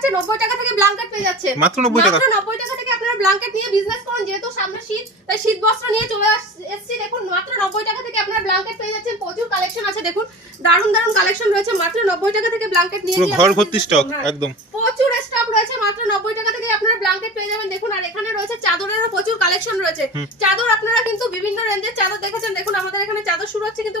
দেখাচ্ছে 90 টাকা থেকে ব্ল্যাঙ্কেট পেয়ে যাচ্ছে মাত্র 90 টাকা। মাত্র 90 টাকা থেকে আপনারা ব্ল্যাঙ্কেট নিয়ে বিজনেস করুন, যেহেতু সামনে শীত তাই শীত বস্ত্র নিয়ে চলে এসেছি। দেখুন মাত্র 90 টাকা থেকে আপনারা ব্ল্যাঙ্কেট পেয়ে যাচ্ছেন। প্রচুর কালেকশন আছে, দেখুন দারুন দারুন কালেকশন রয়েছে। মাত্র 90 টাকা থেকে ব্ল্যাঙ্কেট নিয়ে পুরো ঘর ভর্তি স্টক একদম। প্রচুর স্টক রয়েছে, মাত্র 90 টাকা থেকে আপনারা ব্ল্যাঙ্কেট পেয়ে যাবেন। দেখুন আর এখানে রয়েছে চাদরেরও প্রচুর কালেকশন রয়েছে। চাদর আপনারা কিন্তু বিভিন্ন রেঞ্জের চাদর দেখেছেন। দেখুন আমাদের এখানে চাদর শুরু হচ্ছে কিন্তু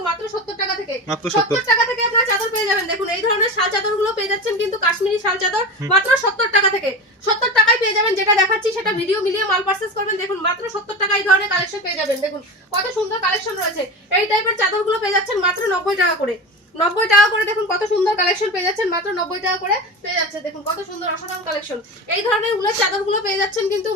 মাত্র 70 টাকা থেকে। মাত্র 70 টাকা থেকে আপনারা চাদর পেয়ে যাবেন। দেখুন এই ধরনের শাল চাদরগুলো পেয়ে যাচ্ছেন কিন্তু কাশ্মীরি শাল চাদর মাত্র 70 টাকা থেকে। 70 টাকায় পেয়ে যাবেন। যেটা দেখাচ্ছি সেটা ভিডিও মিলিয়ে মাল পারচেজ করবেন। দেখুন মাত্র 70 টাকায় এই ধরনের কালেকশন পেয়ে যাবেন। দেখুন কত সুন্দর কালেকশন রয়েছে। এই টাইপের চাদরগুলো পেয়ে যাচ্ছেন মাত্র 90 টাকা করে। 90 টাকা করে দেখুন কত সুন্দর কালেকশন পেয়ে যাচ্ছেন। মাত্র 90 টাকা করে পেয়ে যাচ্ছে। দেখুন কত সুন্দর অসাধারণ কালেকশন। এই ধরনের উলের চাদরগুলো পেয়ে যাচ্ছেন কিন্তু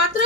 মাত্র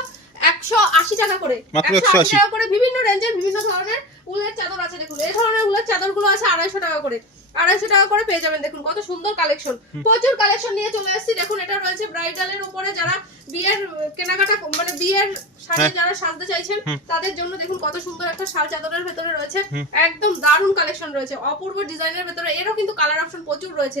180 টাকা করে। 180 টাকা করে বিভিন্ন রেঞ্জের বিভিন্ন ধরনের উলের চাদর আছে। দেখুন এই ধরনের উলের চাদরগুলো আছে 250 টাকা করে। 250 টাকা করে পেয়ে যাবেন। দেখুন কত সুন্দর কালেকশন, প্রচুর কালেকশন নিয়ে চলে আসছি। দেখুন এটা রয়েছে ব্রাইডালের উপরে, যারা বিয়ের কেনাকাটা মানে বিয়ের সাজে যারা সাজতে চাইছেন তাদের জন্য দেখুন কত সুন্দর একটা শাল চাদরের ভেতরে রয়েছে। একদম দারুণ কালেকশন রয়েছে, অপূর্ব ডিজাইনের ভেতরে। এরও কিন্তু কালার অপশন প্রচুর রয়েছে।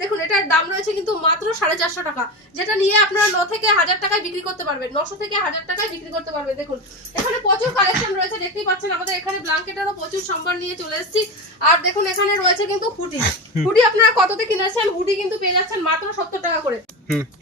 দেখুন এটার দাম রয়েছে কিন্তু মাত্র 450 টাকা, যেটা নিয়ে আপনারা 9 থেকে 1000 টাকায় বিক্রি করতে পারবেন। 900 থেকে 1000 টাকায় বিক্রি করতে পারবেন। দেখুন এখানে প্রচুর কালেকশন রয়েছে, দেখতেই পাচ্ছেন। আমাদের এখানে ব্ল্যাঙ্কেটেরও প্রচুর সম্ভার নিয়ে চলে এসেছি। আর দেখুন এখানে রয়েছে কিন্তু হুডি। হুডি আপনারা কততে কিনেছেন? হুডি কিন্তু পেয়ে যাচ্ছেন মাত্র 70 টাকা করে।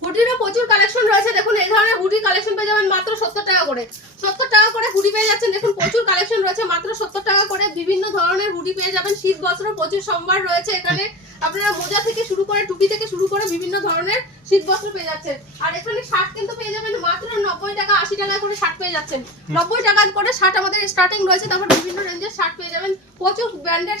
হুডিরও প্রচুর কালেকশন রয়েছে। দেখুন এই ধরনের হুডি কালেকশন পেয়ে যাবেন মাত্র 70 টাকা করে। 70 টাকা করে হুডি পেয়ে যাচ্ছেন। দেখুন প্রচুর কালেকশন রয়েছে মাত্র 70 টাকা করে। বিভিন্ন ধরনের হুডি পেয়ে যাবেন। শীত বস্ত্র প্রচুর সম্ভার রয়েছে এখানে। আপনারা মোজা থেকে শুরু করে টুপি থেকে শুরু করে বিভিন্ন ধরনের শীত বস্ত্র পেয়ে যাচ্ছেন। আর এখানে শার্ট কিন্তু পেয়ে যাবেন মাত্র 90 টাকা 80 টাকা করে শার্ট পেয়ে যাচ্ছেন। 90 টাকা করে শার্ট আমাদের স্টার্টিং রয়েছে। তারপর বিভিন্ন রেঞ্জের শার্ট পেয়ে যাবেন। প্রচুর ব্র্যান্ডের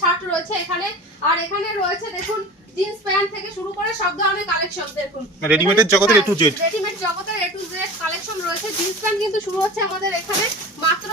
শার্ট রয়েছে এখানে। আর এখানে রয়েছে দেখুন জিন্স প্যান্ট থেকে শুরু করে সব ধরনের কালেকশন। দেখুন রেডিমেডের জগতের A to Z, রেডিমেড জগতের A to Z কালেকশন রয়েছে। জিন্স প্যান্ট কিন্তু শুরু হচ্ছে আমাদের এখানে মাত্র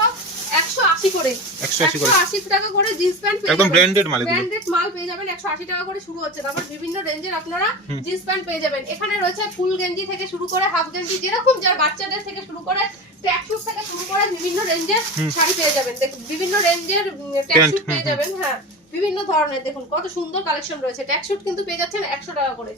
180 করে। 180 টাকা করে জিন্স প্যান্ট পেয়ে একদম যাবেন। ব্র্যান্ডেড মাল, ব্র্যান্ডেড মাল পেয়ে যাবেন। 180 টাকা করে শুরু হচ্ছে। তারপর বিভিন্ন রেঞ্জের আপনারা জিন্স প্যান্ট পেয়ে যাবেন। এখানে রয়েছে ফুল গেঞ্জি থেকে শুরু করে হাফ গেঞ্জি, যেরকম যার বাচ্চাদের থেকে শুরু করে ট্র্যাকস্যুট থেকে শুরু করে বিভিন্ন রেঞ্জের শাড়ি পেয়ে যাবেন। দেখুন বিভিন্ন রেঞ্জের ট্র্যাকস্যুট পেয়ে যাবেন। হ্যাঁ বিভিন্ন ধরনের দেখুন কত সুন্দর কালেকশন রয়েছে। ট্র্যাকস্যুট কিন্তু পেয়ে যাচ্ছেন 100 টাকা করে।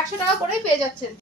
100 টাকা করেই পেয়ে যাচ্ছেন।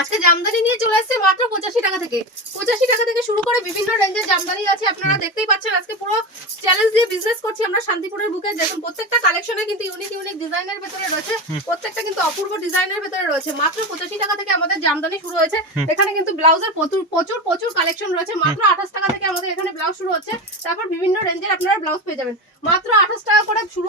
আজকে জামদানি নিয়ে চলে আসছে মাত্র 85 টাকা থেকে। 85 টাকা থেকে শুরু করে বিভিন্ন রেঞ্জের জামদানি আছে। আপনারা দেখতেই পাচ্ছেন আজকে পুরো চ্যালেঞ্জ দিয়ে বিজনেস করছি আমরা শান্তিপুরের বুকে। দেখুন প্রত্যেকটা কালেকশনে কিন্তু ইউনিক ইউনিক ডিজাইনের ভেতরে রয়েছে। প্রত্যেকটা কিন্তু অপূর্ব ডিজাইনের ভেতরে রয়েছে। মাত্র 85 টাকা থেকে আমাদের জামদানি শুরু হয়েছে। এখানে কিন্তু ব্লাউজের প্রচুর প্রচুর কালেকশন রয়েছে। মাত্র 28 টাকা থেকে আমাদের এখানে ব্লাউজ শুরু হচ্ছে। তারপর বিভিন্ন রেঞ্জের আপনারা ব্লাউজ পেয়ে যাবেন। মাত্র 28 টাকা করে শুরু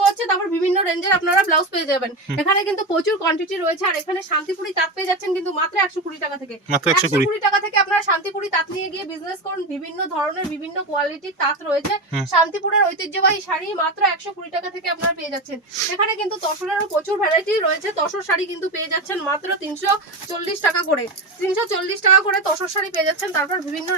হচ্ছে। তারপর বিভিন্ন রেঞ্জের আপনারা ব্লাউজ পেয়ে যাবেন। এখানে কিন্তু প্রচুর কোয়ান্টিটি রয়েছে। আর এখানে শান্তিপুরি তাঁত পেয়ে যাচ্ছেন কিন্তু মাত্র 120 টাকা থেকে। মাত্র 120 টাকা থেকে আপনারা শান্তিপুরি তাঁত নিয়ে গিয়ে বিজনেস করুন। বিভিন্ন ধরনের বিভিন্ন কোয়ালিটির তাঁত রয়েছে। শান্তিপুরের ঐতিহ্যবাহী শাড়ি মাত্র 120 টাকা থেকে আপনারা পেয়ে যাচ্ছেন। এখানে কিন্তু তসরেরও প্রচুর ভ্যারাইটি রয়েছে। তসর শাড়ি কিন্তু পেয়ে যাচ্ছেন মাত্র 340 টাকা করে। 340 টাকা করে তসর শাড়ি পেয়ে যাচ্ছেন। তারপর বিভিন্ন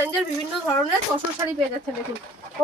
রেঞ্জের বিভিন্ন ধরনের তসর শাড়ি পেয়ে যাচ্ছেন। দেখুন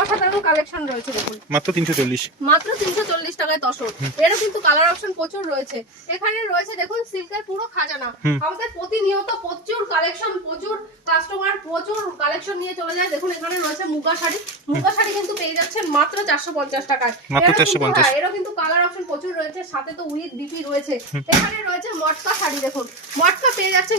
অসাধারণ কালেকশন রয়েছে। দেখুন মাত্র 340, মাত্র 340 টাকায় তসর। এরও কিন্তু কালার অপশন প্রচুর রয়েছে। এখানে রয়েছে দেখুন সিল্কের পুরো খাজানা। আমাদের প্রতিনিয়ত প্রচুর কালেকশন, প্রচুর কাস্টমার প্রচুর কালেকশন নিয়ে চলে যায়। দেখুন এখানে রয়েছে মুগা শাড়ি। মুগা শাড়ি কিন্তু পেয়ে যাচ্ছেন মাত্র 450 টাকায়। মাত্র 450। এরও কিন্তু কালার অপশন প্রচুর রয়েছে। সাথে তো উইথ বিপি রয়েছে। এখানে রয়েছে মটকা শাড়ি। দেখুন মটকা পেয়ে যাচ্ছেন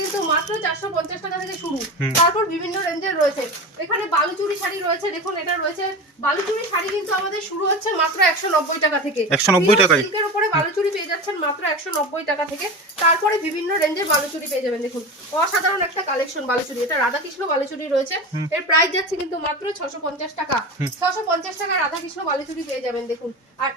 কিন্তু মাত্র 450 টাকা থেকে শুরু। তারপর বিভিন্ন রেঞ্জের রয়েছে। এখানে বালুচুরি শাড়ি রয়েছে। দেখুন এটা রয়েছে বালুচুরি শাড়ি কিন্তু আমাদের শুরু হচ্ছে মাত্র 190 টাকা থেকে। 190 টাকায় সিল্কের উপরে বালুচুরি পেয়ে যাচ্ছেন মাত্র 190 টাকা থেকে। তারপরে বিভিন্ন রেঞ্জের বালুচুরি পেয়ে যাবেন। দেখুন অসাধারণ একটা কালেকশন বালুচুরি। এটা রাধাকৃষ্ণ বালুচুরি রয়েছে। এর প্রাইস যাচ্ছে কিন্তু মাত্র 650 টাকা। 650 টাকা রাধাকৃষ্ণ বালুচুরি পেয়ে যাবেন। দেখুন আর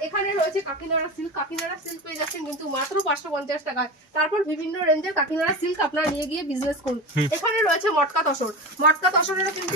এখানে রয়েছে কাকিনাড়া সিল্ক। কাকিনাড়া সিল্ক পেয়ে যাচ্ছেন কিন্তু মাত্র 550 টাকায়। তারপর বিভিন্ন রেঞ্জের কাকিনাড়া সিল্ক আপনারা নিয়ে গিয়ে বিজনেস করুন। এখানে রয়েছে মটকা তসর। মটকা তসরেরও কিন্তু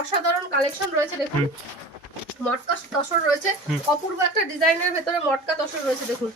অসাধারণ কালেকশন রয়েছে। দেখুন মটকা তসর রয়েছে। অপূর্ব একটা ডিজাইনের ভেতরে মটকা তসর রয়েছে। দেখুন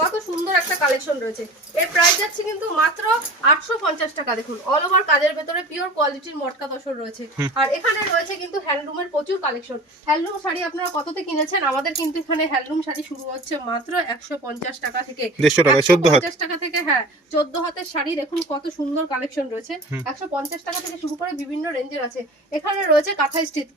কত সুন্দর একটা কালেকশন রয়েছে। এর প্রাইস যাচ্ছে কিন্তু মাত্র 850 টাকা। দেখুন অল ওভার কাজের ভেতরে পিওর কোয়ালিটির মটকা তসর রয়েছে। আর এখানে রয়েছে কিন্তু হ্যান্ডলুমের প্রচুর কালেকশন। হ্যান্ডলুম শাড়ি আপনারা কততে কিনেছেন? আমাদের কিন্তু এখানে হ্যান্ডলুম শাড়ি শুরু হচ্ছে মাত্র 150 টাকা থেকে। 150 টাকা 14 টাকা থেকে। হ্যাঁ 14 হাতের শাড়ি দেখুন কত সুন্দর কালেকশন রয়েছে। 150 টাকা থেকে শুরু করে বিভিন্ন রেঞ্জের আছে। এখানে রয়েছে কাঁথা স্টিচ।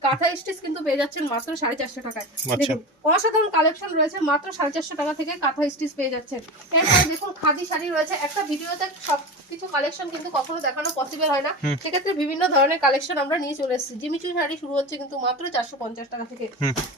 কাঁথা স্টিচ কিন্তু পেয়ে যাচ্ছেন মাত্র 450 টাকায়। দেখুন অসাধারণ কালেকশন রয়েছে। মাত্র 450 টাকা থেকে কাঁথা স্টিচ পেয়ে যাচ্ছেন। এরপর দেখুন খাদি শাড়ি রয়েছে। একটা ভিডিওতে সব সবকিছু কালেকশন কিন্তু কখনো দেখানো পসিবল হয় না, সেক্ষেত্রে বিভিন্ন ধরনের কালেকশন আমরা নিয়ে চলে এসেছি। জিমিচু শাড়ি শুরু হচ্ছে কিন্তু মাত্র 450 টাকা থেকে।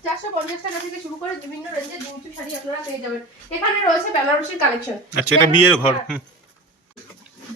450 টাকা থেকে শুরু করে বিভিন্ন রেঞ্জের জিমিচু শাড়ি আপনারা পেয়ে যাবেন। এখানে রয়েছে বেনারসির কালেকশন। আচ্ছা, এটা বিয়ের ঘর।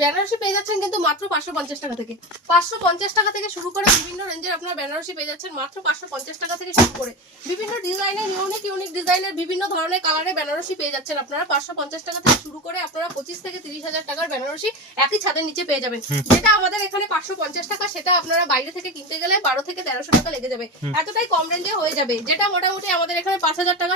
বেনারসি পেয়ে যাচ্ছেন কিন্তু মাত্র 550 টাকা থেকে। 550 টাকা থেকে শুরু করে বিভিন্ন রেঞ্জের আপনারা বেনারসি পেয়ে যাচ্ছেন মাত্র 550 টাকা থেকে শুরু করে বিভিন্ন ডিজাইনের ইউনিক ডিজাইনের বিভিন্ন ধরনের কালারে বেনারসি পেয়ে যাচ্ছেন আপনারা 550 টাকা থেকে শুরু করে আপনারা 25 থেকে 30,000 টাকার বেনারসি একই ছাদের নিচে পেয়ে যাবেন। যেটা আমাদের এখানে 550 টাকা, সেটা আপনারা বাইরে থেকে কিনতে গেলে 12 থেকে 1300 টাকা লেগে যাবে। এতটাই কম রেঞ্জে হয়ে যাবে। যেটা মোটামুটি আমাদের এখানে 5000 টাকা,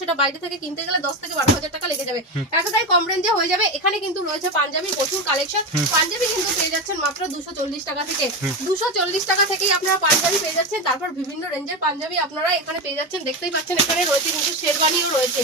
সেটা বাইরে থেকে কিনতে গেলে 10 থেকে 12,000 টাকা লেগে যাবে। এতটাই কম রেঞ্জে হয়ে যাবে। এখানে কিন্তু রয়েছে পাঞ্জাবি প্রচুর কালেকশন। পাঞ্জাবি কিন্তু পেয়ে যাচ্ছেন মাত্র 240 টাকা থেকে। 240 টাকা থেকেই আপনারা পাঞ্জাবি পেয়ে যাচ্ছেন। তারপর বিভিন্ন রেঞ্জের পাঞ্জাবি আপনারা এখানে পেয়ে যাচ্ছেন, দেখতেই পাচ্ছেন। এখানে রয়েছে কিন্তু শেরওয়ানিও রয়েছে।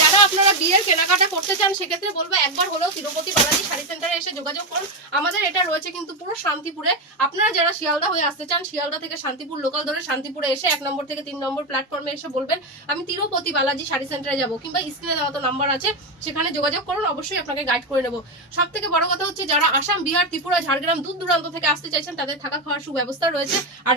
যারা আপনারা বিয়ের কেনাকাটা করতে চান সেক্ষেত্রে বলবো একবার হলেও তিরুপতি বালাজি শাড়ি সেন্টারে এসে যোগাযোগ করুন। আমাদের এটা রয়েছে কিন্তু পুরো শান্তিপুরে। আপনারা যারা শিয়ালদা হয়ে আসতে চান, শিয়ালদা থেকে শান্তিপুর লোকাল ধরে শান্তিপুরে এসে 1 নম্বর থেকে 3 নম্বর প্ল্যাটফর্মে এসে বলবেন আমি তিরুপতি বালাজি শাড়ি সেন্টারে যাবো, কিংবা স্ক্রিনে দেওয়া তো নাম্বার আছে সেখানে যোগাযোগ করুন, অবশ্যই আপনাকে গাইড করে নেবো। সব থেকে বড় কথা হচ্ছে যারা আসাম, বিহার, ত্রিপুরা, ঝাড়গ্রাম দূর দূরান্ত থেকে আসতে চাইছেন তাদের থাকা খাওয়ার সুব্যবস্থা রয়েছে। আর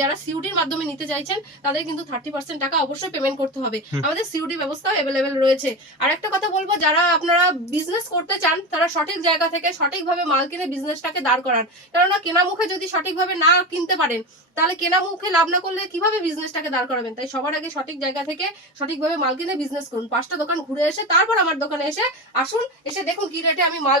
যারা সিউডির মাধ্যমে নিতে চাইছেন তাদের কিন্তু 30% টাকা অবশ্যই পেমেন্ট করতে হবে। আমাদের সিউডি ব্যবস্থাও অ্যাভেলেবেল রয়েছে। আর একটা কথা বলবো, যারা আপনারা বিজনেস করতে চান তারা সঠিক জায়গা থেকে সঠিকভাবে মাল কিনে বিজনেসটাকে দাঁড় করান। কেননা কেনা মুখে যদি সঠিকভাবে না কিনতে পারেন তাহলে কেনা মুখে লাভ না করলে কিভাবে বিজনেসটাকে দাঁড় করাবেন। তাই সবার আগে সঠিক জায়গা থেকে সঠিকভাবে মাল কিনে বিজনেস করুন। 5টা দোকান ঘুরে এসে তারপর আমার দোকানে এসে আসুন, এসে দেখুন কি রেটে আমি মাল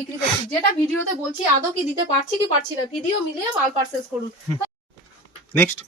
বিক্রি করছি। যেটা ভিডিওতে বলছি আদৌ কি দিতে পারছি কি পারছি না, ভিডিও মিলিয়ে মাল পারচেজ করুন। নেক্সট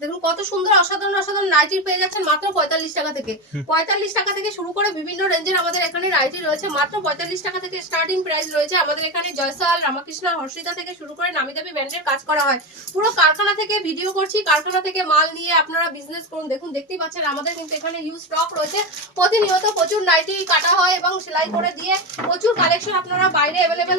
দেখুন কত সুন্দর অসাধারণ অসাধারণ নাইটি পেয়ে যাচ্ছেন মাত্র 45 টাকা থেকে। 45 টাকা থেকে শুরু করে বিভিন্ন রেঞ্জের আমাদের এখানে নাইটি রয়েছে। মাত্র 45 টাকা থেকে স্টার্টিং প্রাইস রয়েছে। আমাদের এখানে জয়সাল, রামাকৃষ্ণ, হর্ষিতা থেকে শুরু করে নামি দামি ব্র্যান্ডের কাজ করা হয়। পুরো কারখানা থেকে ভিডিও করছি, কারখানা থেকে মাল নিয়ে আপনারা বিজনেস করুন। দেখুন দেখতেই পাচ্ছেন আমাদের কিন্তু এখানে হিউজ স্টক রয়েছে। প্রতিনিয়ত প্রচুর নাইটি কাটা হয় এবং সেলাই করে দিয়ে প্রচুর কালেকশন আপনারা বাইরে অ্যাভেলেবেল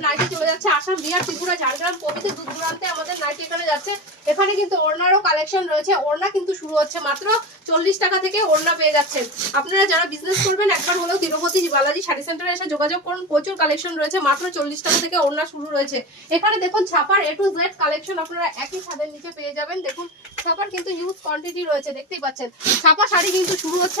নাইটি চলে যাচ্ছে। আসাম, বিহার, ত্রিপুরা, ঝাড়গ্রাম প্রভৃতি দূর দূরান্তে আমাদের নাইটি এখানে যাচ্ছে। এখানে কিন্তু ওড়নারও কালেকশন রয়েছে। ওড়না কিন্তু শুরু হচ্ছে মাত্র 40 টাকা থেকে ওড়না পেয়ে যাচ্ছেন। আপনারা যারা বিজনেস করবেন একবার হলেও তিরুপতি বালাজি শাড়ি সেন্টারে এসে যোগাযোগ করুন। প্রচুর কালেকশন রয়েছে। মাত্র 40 টাকা থেকে ওড়না শুরু রয়েছে। এখানে দেখুন ছাপার A to Z কালেকশন আপনারা একই ছাদের নিচে পেয়ে যাবেন। দেখুন ছাপার কিন্তু হিউজ কোয়ান্টিটি রয়েছে, দেখতেই পাচ্ছেন। ছাপা শাড়ি কিন্তু শুরু হচ্ছে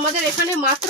আমাদের এখানে মাত্র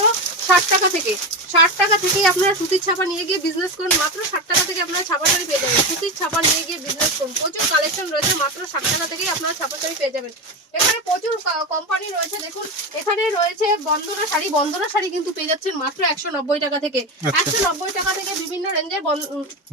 60 টাকা থেকে। 60 টাকা থেকেই আপনারা সুতির ছাপা নিয়ে গিয়ে বিজনেস করুন। মাত্র 60 টাকা থেকে আপনারা ছাপা শাড়ি পেয়ে যাবেন। সুতির ছাপা নিয়ে গিয়ে বিজনেস করুন। প্রচুর কালেকশন রয়েছে। মাত্র 60 টাকা থেকেই আপনারা ছাপা শাড়ি পেয়ে যাবেন। এখানে প্রচুর কোম্পানি রয়েছে। দেখুন এখানে রয়েছে বন্দনা শাড়ি। বন্দনা শাড়ি কিন্তু পেয়ে যাচ্ছেন মাত্র 190 টাকা থেকে। 190 টাকা থেকে বিভিন্ন রেঞ্জের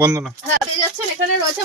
বন্দনা পেয়ে যাচ্ছেন। এখানে রয়েছে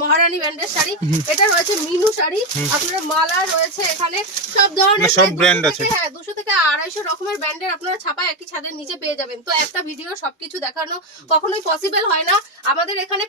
মহারানী ব্র্যান্ডের শাড়ি। এটা রয়েছে মিনু শাড়ি। আপনার মালা রয়েছে। এখানে সব ধরনের সব ব্র্যান্ড আছে। হ্যাঁ 200 থেকে 250 রকমের ব্র্যান্ডের আপনারা ছাপা একই ছাদের নিচে পেয়ে যাবেন। তো একটা ভিডিও সবকিছু দেখানো কখনোই পসিবল হয় না। আমাদের এখানে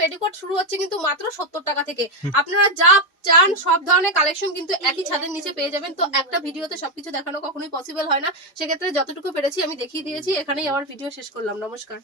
পেটিকোট শুরু হচ্ছে কিন্তু মাত্র 70 টাকা থেকে। আপনারা যা চান সব ধরনের কালেকশন কিন্তু একই ছাদের নিচে পেয়ে যাবেন। তো একটা ভিডিওতে সবকিছু দেখানো কখনোই পসিবল হয় না। সেক্ষেত্রে যতটুকু পেরেছি আমি দেখিয়ে দিয়েছি। এখানেই আমার ভিডিও শেষ করলাম। নমস্কার।